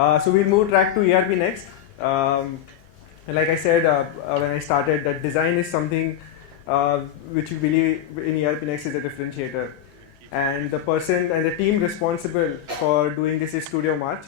So we'll move track to ERPNext. Like I said when I started, that design is something which we believe in ERPNext is a differentiator. And the person and the team responsible for doing this is Studio March.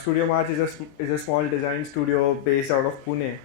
Studio March is a small design studio based out of Pune,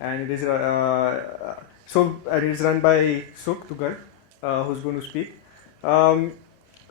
and it is run by Sukh, Dugal, who's going to speak.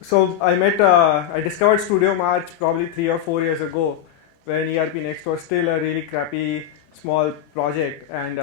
So I discovered Studio March probably 3 or 4 years ago, when ERPNext was still a really crappy small project, and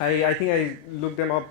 I think I looked them up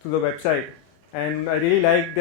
through the website, and I really liked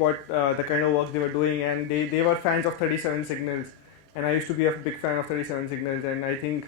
what the kind of work they were doing, and they were fans of 37 Signals, and I used to be a big fan of 37 Signals, and I think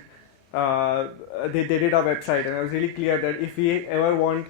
they did our website, and I was really clear that if we ever want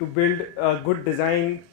to build a good design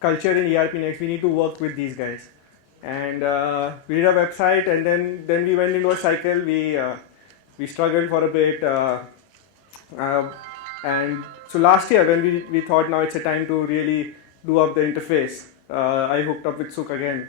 culture in ERPNext, we need to work with these guys. And we did a website, and then we went into a cycle. We struggled for a bit, and so last year, when we thought now it's a time to really do up the interface, I hooked up with Sukh again,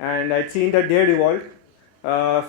and I'd seen that they had evolved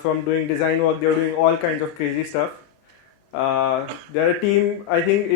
from doing design work. They were doing all kinds of crazy stuff. They're a team. I think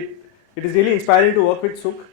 it is really inspiring to work with Sukh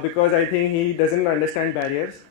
because I think he doesn't understand barriers.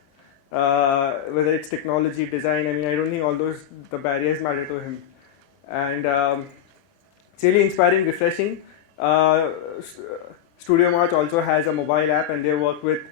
Whether it's technology, design, I don't think all the barriers matter to him. And it's really inspiring, refreshing. Studio March also has a mobile app, and they work with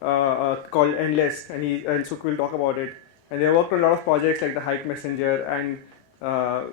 called Endless, and Sukh will talk about it. And they worked on a lot of projects like the Hike Messenger and a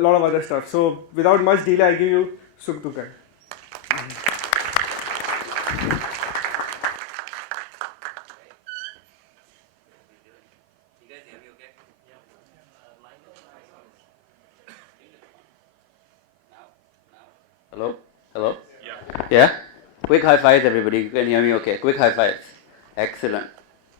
lot of other stuff. So without much delay, I give you Sukh Dugal. Hello? Hello? Yeah? Quick high fives, everybody. You can hear me okay. Quick high fives. Excellent.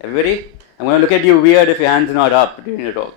Everybody? I'm going to look at you weird if your hand's not up during the talk.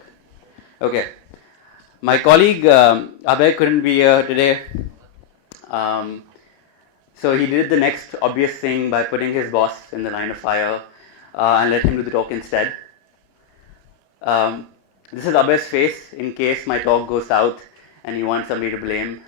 Okay. My colleague Abhay couldn't be here today. So he did the next obvious thing by putting his boss in the line of fire and let him do the talk instead. This is Abhay's face in case my talk goes south and you want somebody to blame.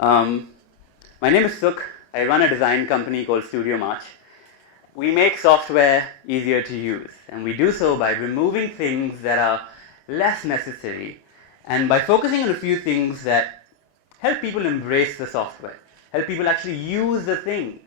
My name is Sukh. I run a design company called Studio March. We make software easier to use, and we do so by removing things that are less necessary and by focusing on a few things that help people embrace the software, help people actually use the thing.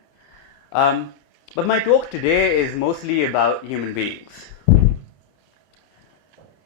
But my talk today is mostly about human beings.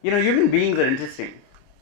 You know, human beings are interesting.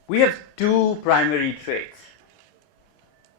We have two primary traits.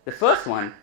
The first one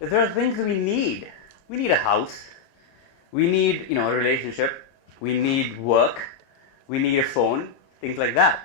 is there are things we need. We need a house. We need, a relationship. We need work. We need a phone. Things like that.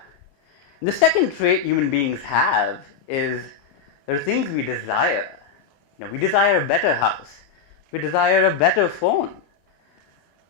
And the second trait human beings have is there are things we desire. We desire a better house. We desire a better phone.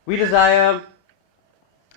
We desire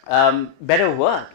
better work,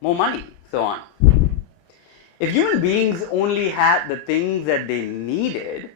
more money, so on. If human beings only had the things that they needed,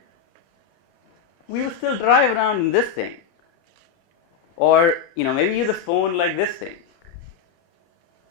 we would still drive around in this thing. Or, maybe use a phone like this thing.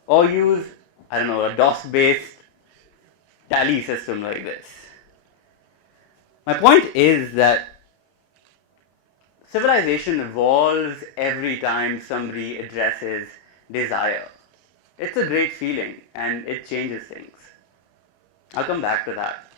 Or use, a DOS-based tally system like this. My point is that civilization evolves every time somebody addresses desire. It's a great feeling, and it changes things. I'll come back to that.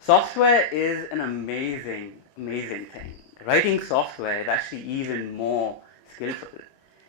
Software is an amazing, amazing thing. Writing software is actually even more skillful.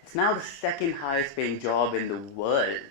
It's now the second highest paying job in the world,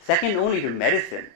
second only to medicine,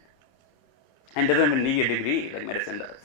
and doesn't even need a degree like medicine does.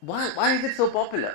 Why is it so popular?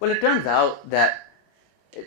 Well, it turns out that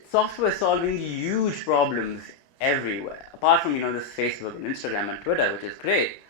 software is solving huge problems everywhere. Apart from, this Facebook and Instagram and Twitter, which is great,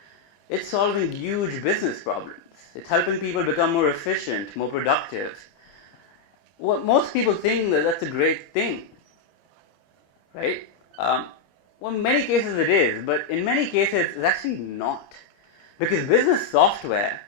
it's solving huge business problems. It's helping people become more efficient, more productive. Well, most people think that that's a great thing, right? Well, in many cases it is, but in many cases it's actually not. Because business software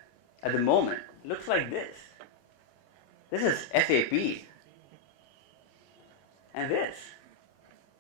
at the moment looks like this. This is SAP. And this.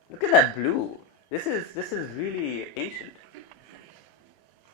Look at that blue. This is really ancient.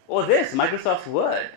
Or this, Microsoft Word.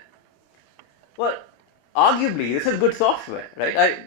Well, arguably, this is good software, right?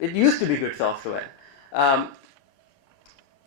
It used to be good software. Um,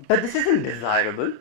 but this isn't desirable.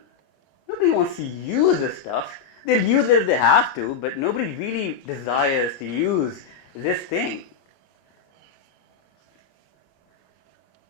Nobody wants to use this stuff. They'll use it if they have to, but nobody really desires to use this thing.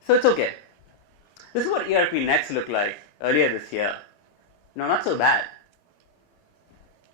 So it's okay. This is what ERPNext looked like earlier this year. No, not so bad.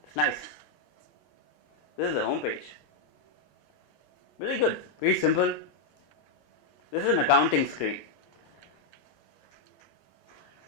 It's nice. This is the homepage. Really good. Very simple. This is an accounting screen.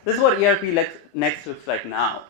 This is what ERPNext looks like now.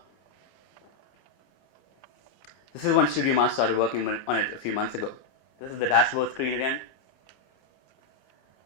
This is when Studio Master started working on it a few months ago. This is the dashboard screen again.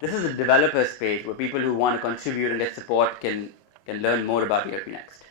This is the developers page where people who want to contribute and get support can learn more about ERPNext.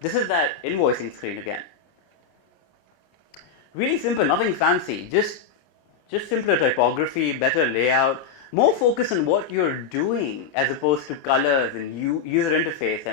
This is that invoicing screen again. Really simple, nothing fancy, just simpler typography, better layout, more focus on what you're doing as opposed to colors and user interface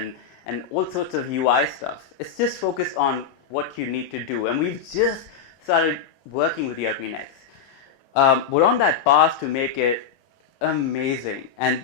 and all sorts of UI stuff. It's just focused on what you need to do, and we've just started working with ERPNext. We're on that path to make it amazing, and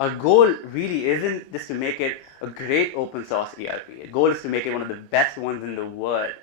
our goal really isn't just to make it a great open source ERP. The goal is to make it one of the best ones in the world,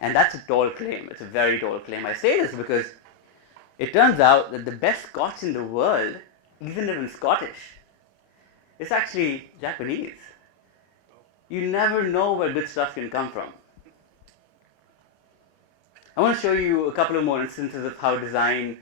and that's a tall claim. It's a very tall claim. I say this because it turns out that the best Scotch in the world isn't even Scottish. It's actually Japanese. You never know where good stuff can come from. I want to show you a couple of more instances of how design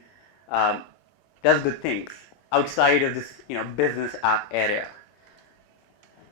does good things outside of this business app area.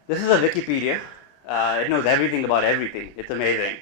This is a Wikipedia. It knows everything about everything. It's amazing.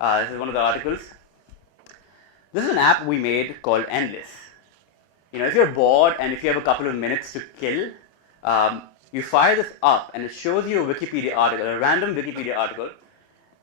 This is one of the articles. This is an app we made called Endless. If you're bored and if you have a couple of minutes to kill, you fire this up and it shows you a Wikipedia article, a random Wikipedia article,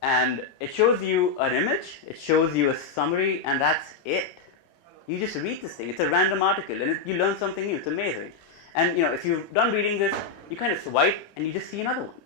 and it shows you an image, it shows you a summary, and that's it. You just read this thing. It's a random article, and you learn something new. It's amazing. And if you're done reading this, you kind of swipe and you just see another one.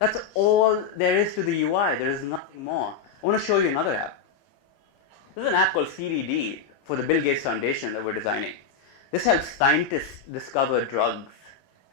That's all there is to the UI. There is nothing more. I want to show you another app. This is an app called CDD for the Bill Gates Foundation that we're designing. This helps scientists discover drugs.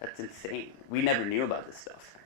That's insane. We never knew about this stuff.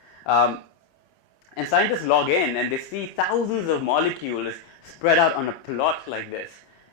And scientists log in and they see thousands of molecules spread out on a plot like this.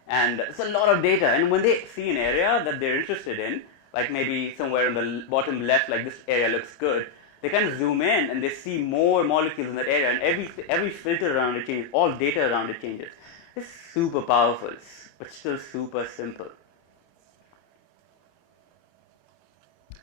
And it's a lot of data. And when they see an area that they're interested in, like maybe somewhere on the bottom left, like this area looks good, they kind of zoom in and they see more molecules in that area, and every filter around it changes, all data around it changes. It's super powerful, but still super simple. I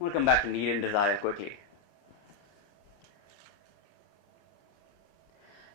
want to come back to need and desire quickly.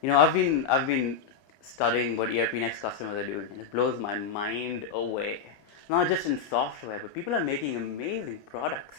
I've been studying what ERPNext customers are doing, and it blows my mind away. Not just in software, but people are making amazing products.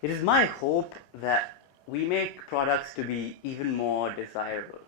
It is my hope that we make products to be even more desirable.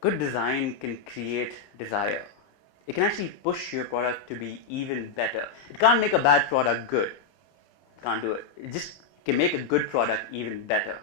Good design can create desire. It can actually push your product to be even better. It can't make a bad product good. It can't do it. It just can make a good product even better.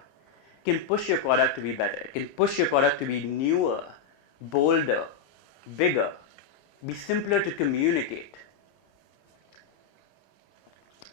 It can push your product to be better. It can push your product to be newer, bolder, bigger, be simpler to communicate.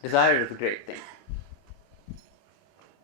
Desire is a great thing.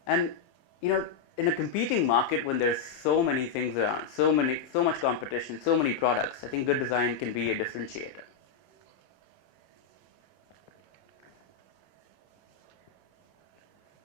And in a competing market when there's so many things around, so much competition, so many products, I think good design can be a differentiator.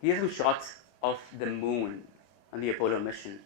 Here's some shots of the moon on the Apollo mission.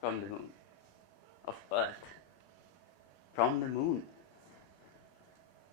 From the moon. Of Earth. From the moon.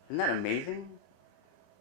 Isn't that amazing?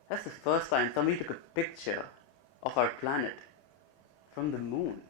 That's the first time somebody took a picture of our planet from the moon.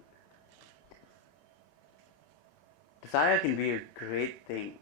Desire can be a great thing.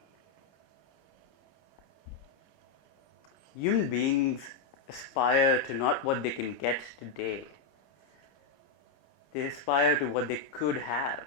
Human beings aspire to not what they can get today. They aspire to what they could have.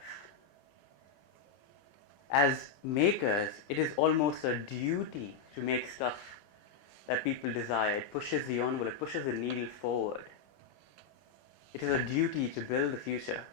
As makers, it is almost a duty to make stuff that people desire. It pushes the envelope, it pushes the needle forward. It is a duty to build the future.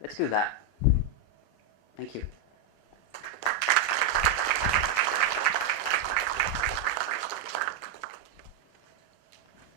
Let's do that. Thank you.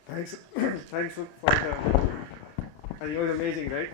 Thanks, thanks for the. I think it was amazing, right?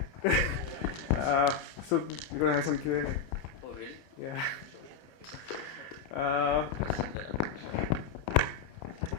So we're gonna have some Q&A. Oh, really? Yeah.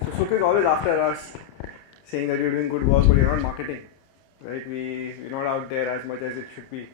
So Sukh is always after us, saying that you're doing good work, but you're not marketing, right? We're not out there as much as it should be.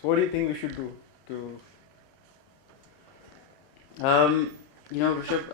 So what do you think we should do to? Rishabh,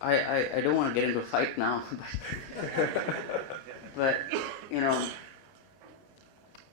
I don't want to get into a fight now, but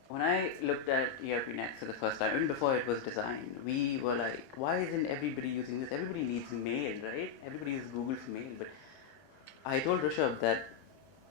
when I looked at ERPNext for the first time, even before it was designed, we were like, why isn't everybody using this? Everybody needs mail, right? Everybody uses Google for mail. But I told Rishabh that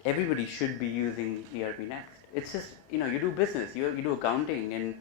everybody should be using ERPNext. It's just, you do business, you do accounting, and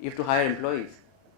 you have to hire employees.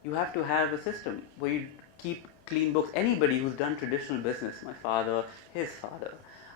You have to have a system where you keep clean books. Anybody who's done traditional business, my father, his father,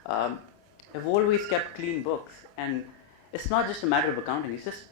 have always kept clean books. And it's not just a matter of accounting, it's just,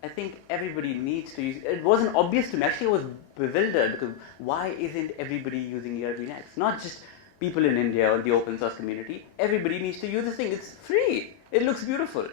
I think everybody needs to use it. It wasn't obvious to me. Actually, I was bewildered because why isn't everybody using ERPNext? Not just people in India or the open source community. Everybody needs to use this thing. It's free. It looks beautiful.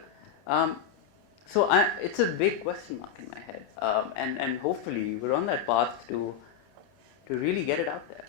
So it's a big question mark in my head. And hopefully we're on that path to really get it out there.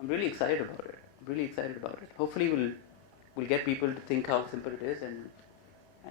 I'm really excited about it. Hopefully we'll get people to think how simple it is and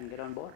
get on board.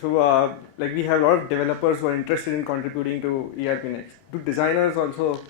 So, like we have a lot of developers who are interested in contributing to ERPNext. Do designers also?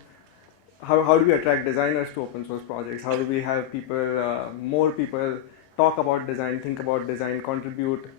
How do we attract designers to open source projects? How do we have people, more people, talk about design, think about design, contribute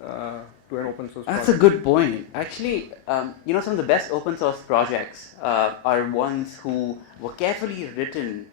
to an open source project? That's a good point. Actually, some of the best open source projects are ones who were carefully written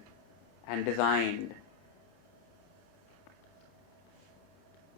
and designed.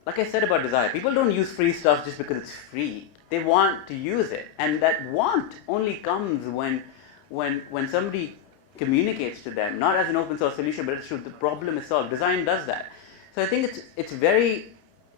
Like I said about desire, people don't use free stuff just because it's free. They want to use it, and that want only comes when somebody communicates to them, not as an open source solution, but it's true. The problem is solved. Design does that. So I think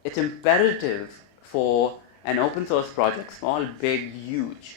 it's imperative for an open source project, small, big, huge,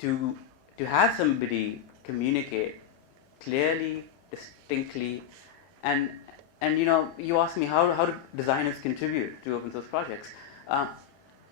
to have somebody communicate clearly, distinctly, and you asked me how do designers contribute to open source projects.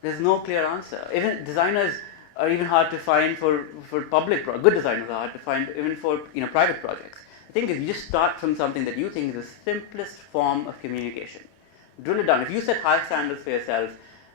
There's no clear answer. Even designers are even hard to find for public good designers are hard to find even for private projects. I think if you just start from something that you think is the simplest form of communication, drill it down. If you set high standards for yourself,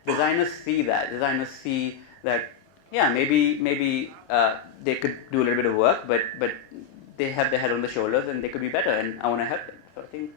designers see that. Designers see that, yeah, maybe they could do a little bit of work, but they have their head on the shoulders and they could be better, and I want to help them. So I think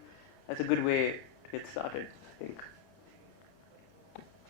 that's a good way to get started, I think.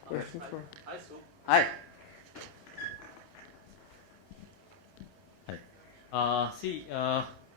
Questions for? Hi, Sukh. Hi.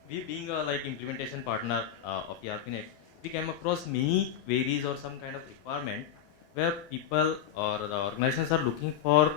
We being a implementation partner of ERPNext, we came across many queries or some kind of requirement where people or the organizations are looking for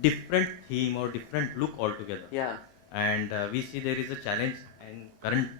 different theme or different look altogether. Yeah. And we see there is a challenge in current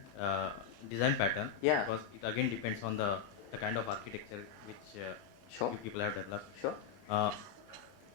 design pattern. Yeah. Because it again depends on the kind of architecture which Sure. you people have developed. Sure.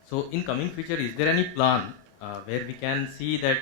So in coming future, is there any plan where we can see that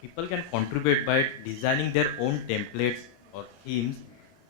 people can contribute by designing their own templates or themes,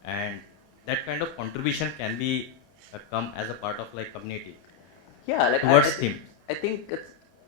and that kind of contribution can be come as a part of community? Yeah, towards themes. I think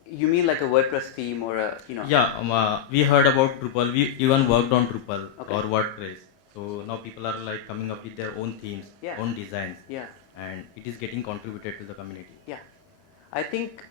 you mean like a WordPress theme or a Yeah, we heard about Drupal. We even worked on Drupal Okay. or WordPress. So now people are coming up with their own themes, Yeah. own designs, Yeah. and it is getting contributed to the community. Yeah, I think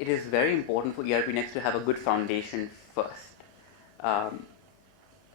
it is very important for ERPNext to have a good foundation first.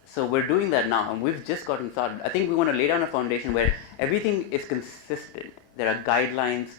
So we're doing that now, and we've just gotten started. I think we want to lay down a foundation where everything is consistent. There are guidelines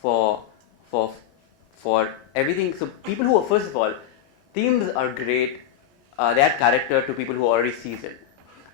for everything. So people who are, first of all, themes are great. They add character to people who are already seasoned.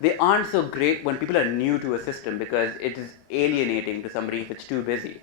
They aren't so great when people are new to a system because it is alienating to somebody if it's too busy.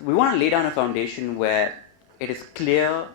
We want to lay down a foundation where it is clear,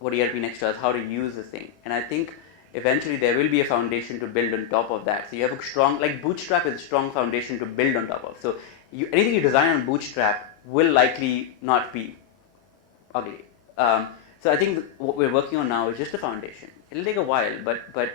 what ERPNext does, how to use this thing. And I think eventually there will be a foundation to build on top of that. So you have a strong, like Bootstrap is a strong foundation to build on top of. So anything you design on Bootstrap will likely not be ugly. So I think what we're working on now is just the foundation. It'll take a while, but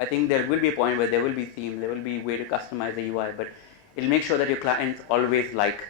I think there will be a point where there will be themes, there will be a way to customize the UI, but it'll make sure that your clients always like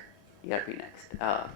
ERPNext. Yeah.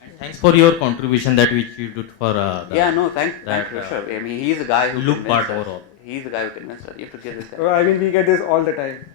And thanks for your contribution that which you did for Thanks, Rishabh. I mean, he's the guy who look part convinced us. overall. He's the guy who convinced us. You have to give this guy. I mean, we get this all the time.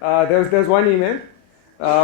There's one email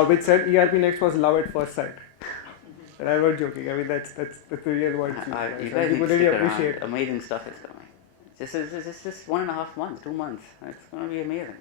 which said ERPNext was love at first sight. And I'm not joking. I mean, that's the real word. You guys need to really stick appreciate. around. Amazing stuff is coming. Just 1.5 months, 2 months. It's going to be amazing.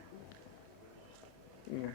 Yeah.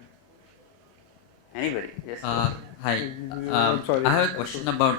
Anybody? Yes. Hi. I'm sorry. I have a question about.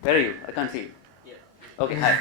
Where are you? I can't see you. Yeah. Okay, hi.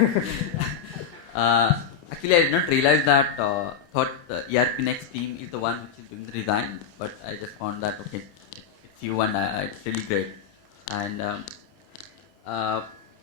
Actually, I did not realize that. Thought the ERPNext team is the one which is doing the design, but I just found that okay, it's you, and it's really great. And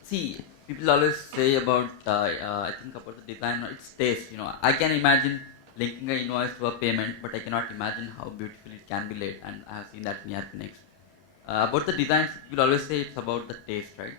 see, people always say about I think about the design. It's taste. I can imagine linking an invoice to a payment, but I cannot imagine how beautifully it can be laid, and I have seen that in ERPNext. About the designs, people always say it's about the taste, right?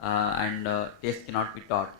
And taste cannot be taught.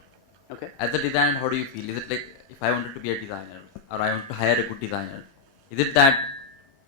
Okay. As a designer, how do you feel? Is it like if I wanted to be a designer, or I want to hire a good designer, is it that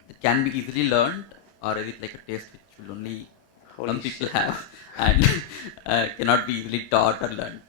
it can be easily learned, or is it like a taste which will only some people have and cannot be easily taught or learned?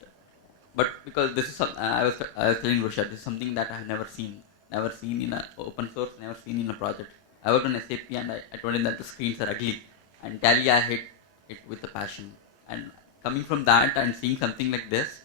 But because this is I was telling Rusha, this is something that I have never seen in a open source, never seen in a project. I worked on SAP and I told him that the screens are ugly, and Tally I hit it with a passion. And coming from that and seeing something like this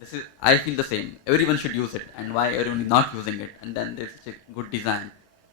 is, I feel the same. Everyone should use it, and why everyone is not using it? And then there's such a good design.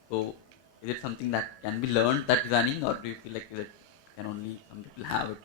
So is it something that can be learned, that designing, or do you feel like it can only some people have it?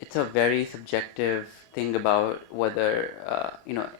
It's a very subjective thing about whether,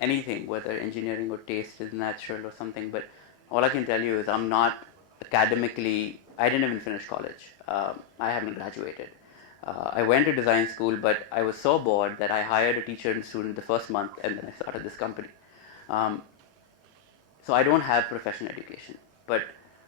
anything, whether engineering or taste is natural or something. But all I can tell you is I'm not academically, I didn't even finish college. I haven't graduated. I went to design school, but I was so bored that I hired a teacher and student the first month, and then I started this company. So I don't have professional education, but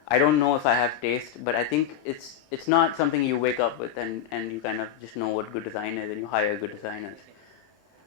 I don't know if I have taste, but I think it's not something you wake up with and you kind of just know what good design is and you hire good designers.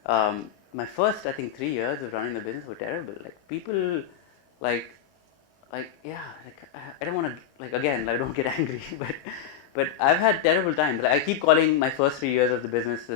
My first, I think, 3 years of running the business were terrible. Like people, I don't want to, again, I don't get angry, but I've had terrible times. I keep calling my first 3 years of the business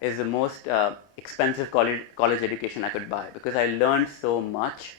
is the most expensive college education I could buy, because I learned so much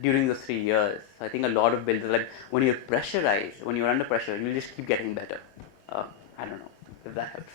during those 3 years. So I think a lot of builders, like when you're pressurized, when you're under pressure, you just keep getting better. I don't know if that helps.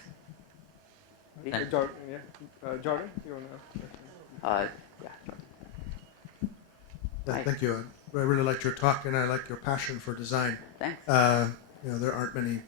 Jordan, you want to? Hi. Thank you. I really liked your talk, and I like your passion for design. Thanks. There aren't many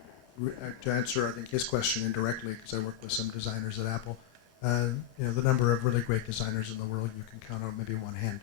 to answer, I think, his question indirectly, because I work with some designers at Apple. The number of really great designers in the world, you can count on maybe one hand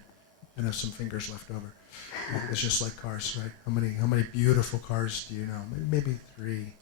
and have some fingers left over. It's just like cars, right? How many beautiful cars do you know? Maybe 3.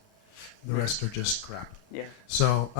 The rest are just crap. Yeah. So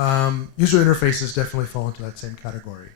user interfaces definitely fall into that same category.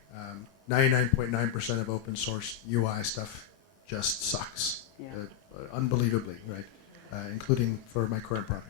99.9% of open source UI stuff just sucks. Yeah. Unbelievably, right? Including for my current product.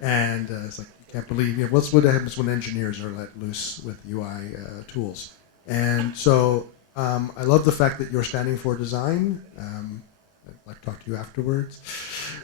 And it's like, you can't believe, what happens when engineers are let loose with UI tools. And so I love the fact that you're standing for design. I'd like to talk to you afterwards.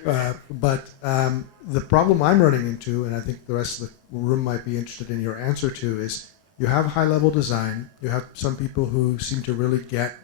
But the problem I'm running into, and I think the rest of the room might be interested in your answer to, is you have high-level design. You have some people who seem to really get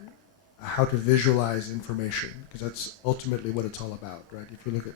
how to visualize information, because that's ultimately what it's all about, right? If you look at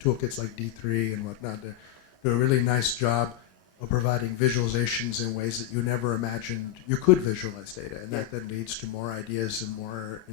toolkits like D3 and whatnot, they do a really nice job of providing visualizations in ways that you never imagined you could visualize data, and that then leads to more ideas and more,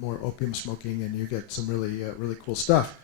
more opium smoking, and you get some really cool stuff.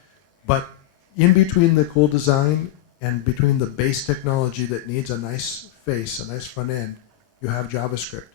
But in between the cool design and between the base technology that needs a nice face, a nice front end, you have JavaScript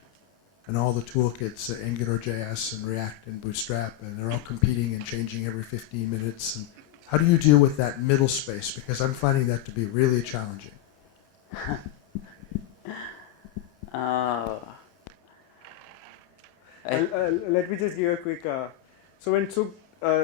and all the toolkits, AngularJS and React and Bootstrap, and they're all competing and changing every 15 minutes. And how do you deal with that middle space? Because I'm finding that to be really challenging. Uh, Let me just give a quick. So when Sukh,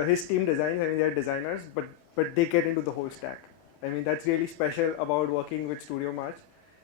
his team designs, I mean, they're designers, but they get into the whole stack. I mean, that's really special about working with Studio March,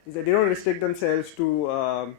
is that they don't restrict themselves to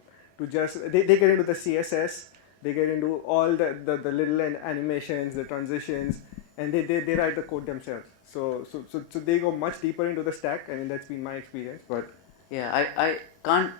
just they get into the CSS, they get into all the little animations, the transitions, and they write the code themselves. So they go much deeper into the stack. I mean, that's been my experience. But yeah, I can't.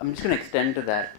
I'm just going to extend to that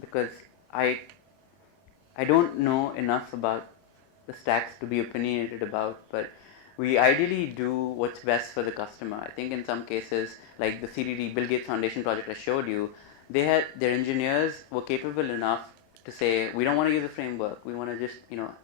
because I don't know enough about the stacks to be opinionated about, but we ideally do what's best for the customer. I think in some cases, like the CDD Bill Gates Foundation project I showed you, they had their engineers were capable enough to say, we don't want to use a framework, we want to just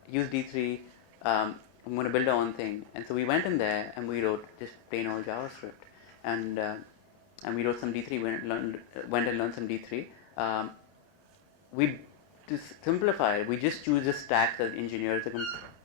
use D3. I'm going to build our own thing, and so we went in there and we wrote just plain old JavaScript, and we wrote some D3. Went and learned some D3. We to simplify it, we just choose a stack that engineers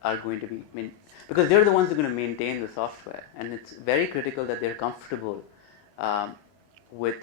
are going to be because they're the ones who are going to maintain the software, and it's very critical that they're comfortable with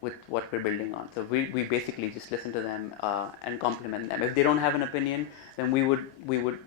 with what we're building on. So we basically just listen to them and compliment them. If they don't have an opinion, then we would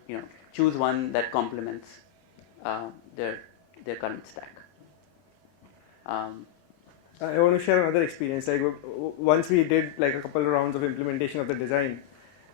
choose one that complements their current stack. I want to share another experience. Like once we did like a couple of rounds of implementation of the design,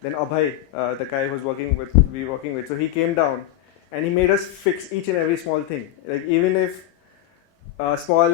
then Abhay, the guy who's working with, so he came down and he made us fix each and every small thing. Like even if small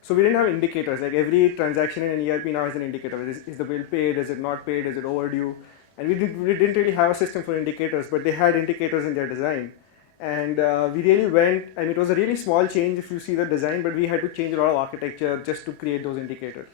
so we didn't have indicators. Like every transaction in an ERP now has an indicator. Is the bill paid? Is it not paid? Is it overdue? And we didn't really have a system for indicators, but they had indicators in their design. And we really went, I mean, it was a really small change if you see the design, but we had to change a lot of architecture just to create those indicators.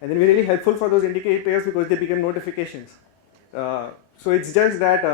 And then we're really helpful for those indicators because they become notifications. So it's just that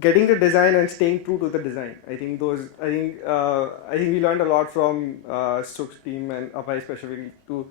getting the design and staying true to the design. I think we learned a lot from Sukh's team and Abhay specifically to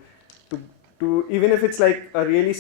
even if it's like a really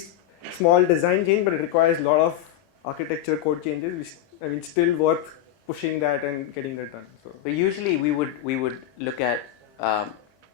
small design change, but it requires a lot of architecture code changes. Still worth pushing that and getting that done. So. But usually we would look at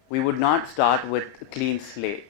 we would not start with a clean slate.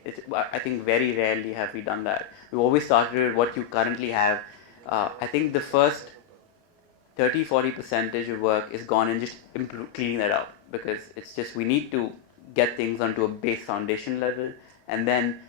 I think very rarely have we done that. We always started with what you currently have. I think the first 30-40% of work is gone in just cleaning that out, because it's just we need to get things onto a base foundation level, and then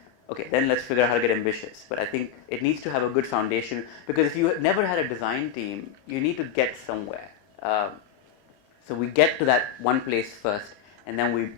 let's figure out how to get ambitious. But I think it needs to have a good foundation, because if you never had a design team, you need to get somewhere. So we get to that one place first, and then we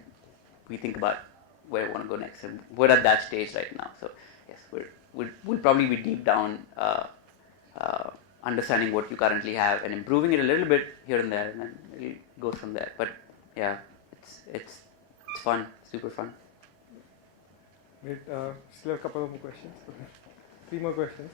think about where we want to go next. And we're at that stage right now. So yes, we'll probably be deep down understanding what you currently have and improving it a little bit here and there, and then it goes from there. But yeah, it's fun, super fun. Wait, still have a couple of more questions. 3 more questions.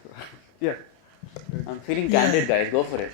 Yeah. I'm feeling candid, guys. Go for it.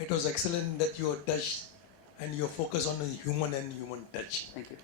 It was excellent that your touch and your focus on the human and human touch. Thank you.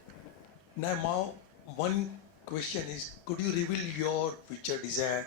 Now, one question is, could you reveal your future desire?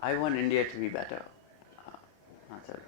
I want India to be better. That's it.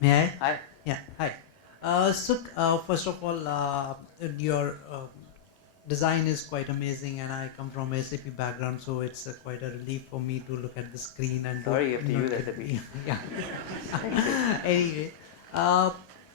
May I? Hi. Yeah, hi. Sukh, first of all, your design is quite amazing, and I come from a SAP background, so it's quite a relief for me to look at the screen and Sorry, you have to use SAP. Yeah. Anyway,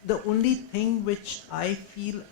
the only thing which I feel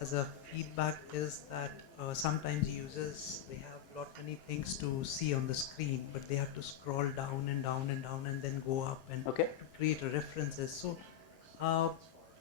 as a feedback is that sometimes users, they have many things to see on the screen, but they have to scroll down and down and down and then go up and to create references. So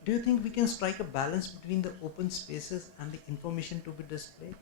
do you think we can strike a balance between the open spaces and the information to be displayed?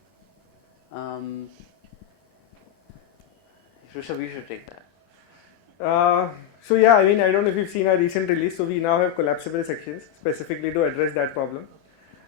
Rishabh, you should take that. So yeah, I don't know if you've seen our recent release. So we now have collapsible sections specifically to address that problem.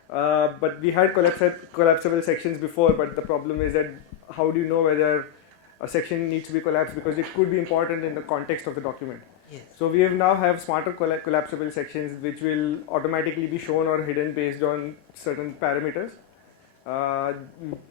But we had collapsible sections before, but the problem is that how do you know whether a section needs to be collapsed because it could be important in the context of the document. Yes. So we now have smarter collapsible sections which will automatically be shown or hidden based on certain parameters.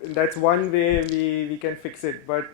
That's one way we can fix it. But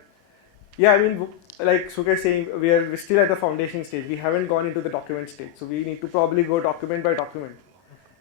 yeah, I mean, like Sukh is saying, we're still at the foundation stage. We haven't gone into the document stage. So we need to probably go document by document.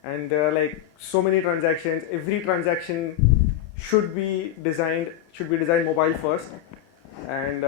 And there are like so many transactions. Every transaction should be designed mobile first, and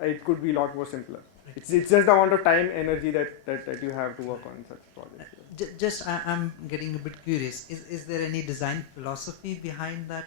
it could be a lot more simpler. It's just the amount of time, energy that you have to work on such projects. Just I'm getting a bit curious. Is there any design philosophy behind that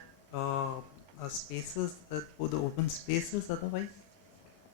spaces for the open spaces? Otherwise,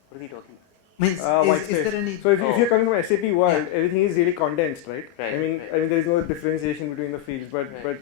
What are you talking about? means White is space. there any? So if you're coming from SAP world, Yeah. everything is really condensed, right? Right, I mean, right. there is no differentiation between the fields, but Right.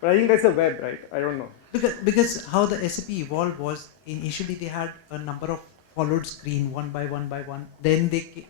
but I think that's the web, right? I don't know. Because how the SAP evolved was initially they had a number of followed screen one by one. Then they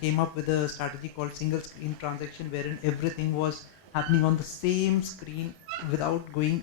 came up with a strategy called single screen transaction, wherein everything was happening on the same screen without going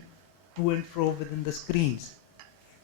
to and fro within the screens.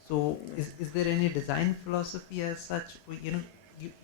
So is there any design philosophy as such? You know,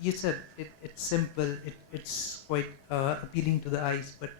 you said it's simple, it's quite appealing to the eyes, but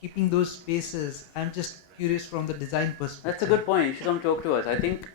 keeping those spaces, I'm just curious from the design perspective. That's a good point. You should come talk to us. I think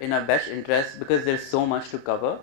in our best interest, because there's so much to cover,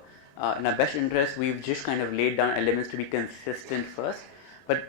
in our best interest, we've just kind of laid down elements to be consistent first. But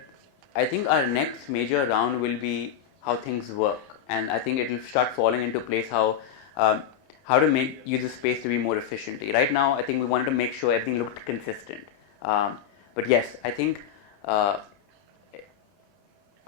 I think our next major round will be how things work, and I think it will start falling into place how to make user space to be more efficiently. Right now, I think we wanted to make sure everything looked consistent. But yes, I think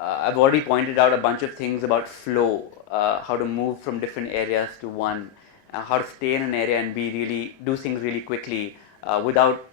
I've already pointed out a bunch of things about flow, how to move from different areas to one, how to stay in an area and do things really quickly without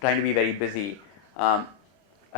trying to be very busy. I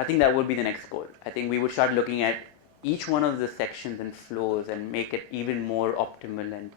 think that would be the next goal. I think we would start looking at each one of the sections and flows and make it even more optimal and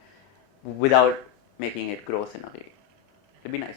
without making it gross in a way. It'd be nice.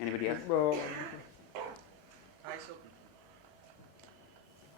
Anybody else? Well,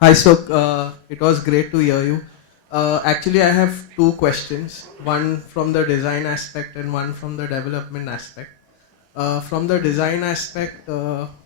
Hi, Sukh. It was great to hear you. Actually, I have two questions, one from the design aspect and one from the development aspect. From the design aspect,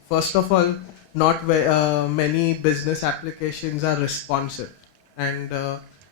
first of all, not many business applications are responsive. And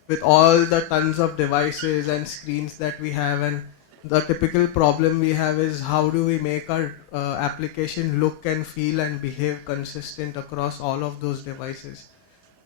with all the tons of devices and screens that we have, and the typical problem we have is how do we make our application look and feel and behave consistent across all of those devices.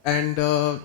And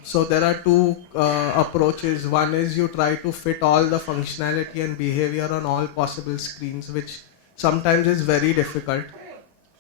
so there are two approaches. One is you try to fit all the functionality and behavior on all possible screens, which sometimes is very difficult.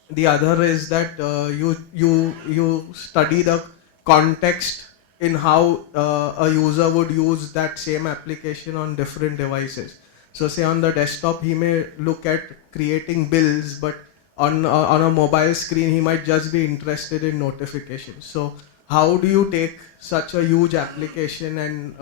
The other is that you study the context in how a user would use that same application on different devices. So say on the desktop he may look at creating bills, but on a mobile screen he might just be interested in notifications. So how do you take such a huge application and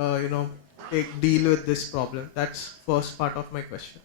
deal with this problem? That's first part of my question.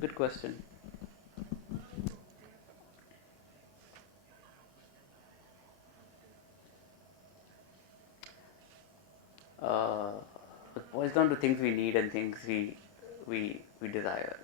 Good question. It boils down to things we need and things we desire.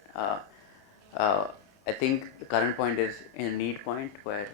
I think the current point is in a need point where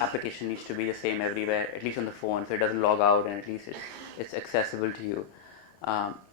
application needs to be the same everywhere, at least on the phone, so it doesn't log out and at least it's accessible to you.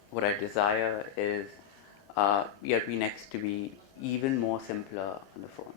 What I desire is ERPNext to be even more simpler on the phone.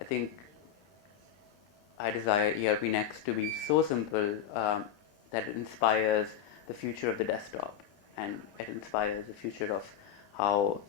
I think I desire ERPNext to be so simple that it inspires the future of the desktop and it inspires the future of how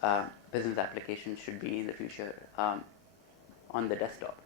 business applications should be in the future on the desktop.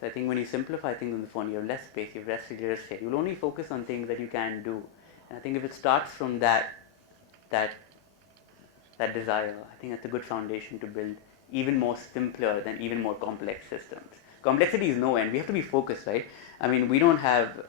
So I think when you simplify things on the phone, you have less space, you have less real estate. You'll only focus on things that you can do. And I think if it starts from that desire, I think that's a good foundation to build even more simpler than even more complex systems. Complexity is no end. We have to be focused, right? I mean, we don't have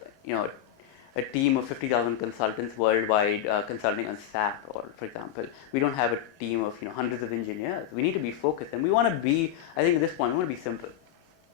a team of 50,000 consultants worldwide consulting on SAP, or for example, we don't have a team of hundreds of engineers. We need to be focused, and we want to be. I think at this point, we want to be simple.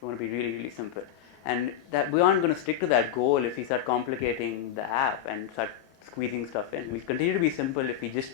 We want to be really, really simple, and that we aren't going to stick to that goal if we start complicating the app and start squeezing stuff in. We continue to be simple if we just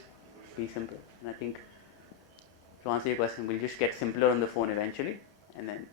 be simple, and I think to answer your question, we'll just get simpler on the phone eventually, and then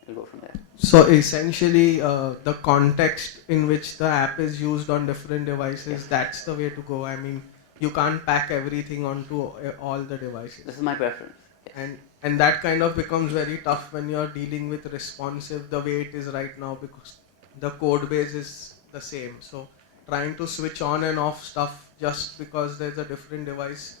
we'll go from there. So essentially, the context in which the app is used on different devices, that's the way to go. I mean, you can't pack everything onto all the devices. This is my preference. Yes. And that kind of becomes very tough when you're dealing with responsive the way it is right now, because the code base is the same. So trying to switch on and off stuff just because there's a different device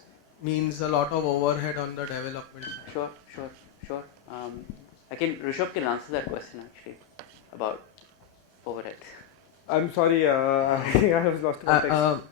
means a lot of overhead on the development side. Sure. Rishabh can answer that question actually about overhead. I'm sorry, I was lost in context.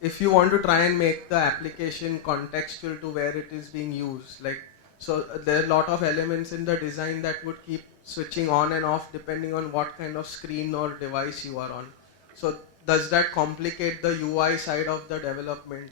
If you want to try and make the application contextual to where it is being used, like, so there are a lot of elements in the design that would keep switching on and off depending on what kind of screen or device you are on. So does that complicate the UI side of the development?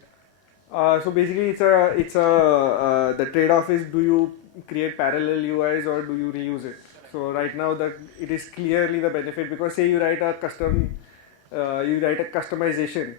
So basically, the trade-off is, do you create parallel UIs or do you reuse it? So right now, it is clearly the benefit, because say you write a customization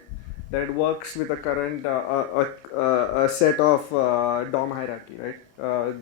that works with a current a set of DOM hierarchy, right?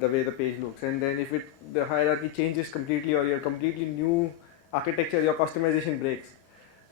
The way the page looks, and then if the hierarchy changes completely, or your completely new architecture, your customization breaks.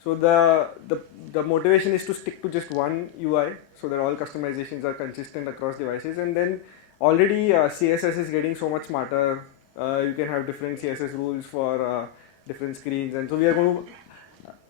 So the motivation is to stick to just one UI, so that all customizations are consistent across devices. And then already CSS is getting so much smarter. You can have different CSS rules for different screens, and so we are going to.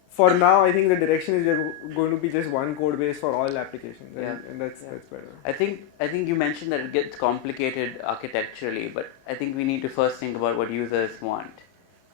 For now, I think the direction is we're going to be just one code base for all applications, and that's better. I think you mentioned that it gets complicated architecturally, but I think we need to first think about what users want,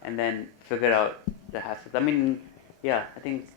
and then figure out the hassles. I mean, yeah, I think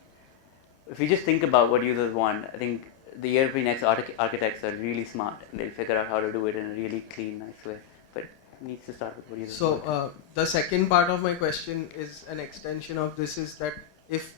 if we just think about what users want, I think the ERPNext architects are really smart, and they'll figure out how to do it in a really clean, nice way. But it needs to start with what users want. So the second part of my question is an extension of this, is that if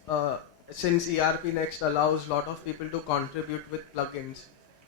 since ERPNext allows a lot of people to contribute with plugins,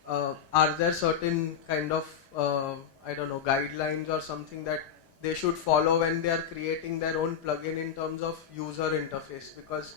are there certain kind of guidelines or something that they should follow when they are creating their own plugin in terms of user interface? Because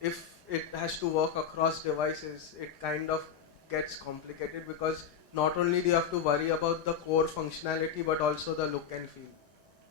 if it has to work across devices, it kind of gets complicated, because not only do you have to worry about the core functionality but also the look and feel,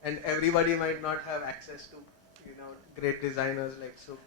and everybody might not have access to great designers like Sukh.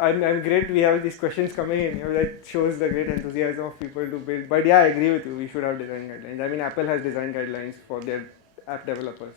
I'm great. We have these questions coming in. That shows the great enthusiasm of people to build. But yeah, I agree with you. We should have design guidelines. I mean, Apple has design guidelines for their app developers.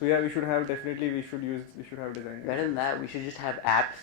So yeah, we should have design guidelines. Better than that, we should just have apps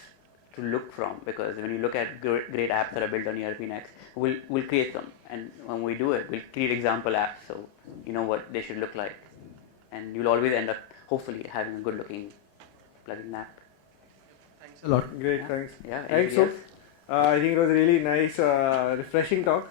to look from, because when you look at great apps that are built on ERPNext, we'll create them, and when we do it, we'll create example apps, so you know what they should look like, and you'll always end up hopefully having a good looking plugin app. Thanks a lot. Great, thanks. Yeah. Thanks, Sukh. I think it was a really nice, refreshing talk,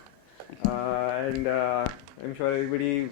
and I'm sure everybody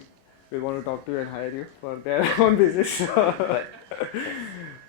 will want to talk to you and hire you for their own business.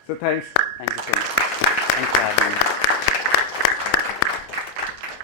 So thanks. Thank you so much. Thanks for having me.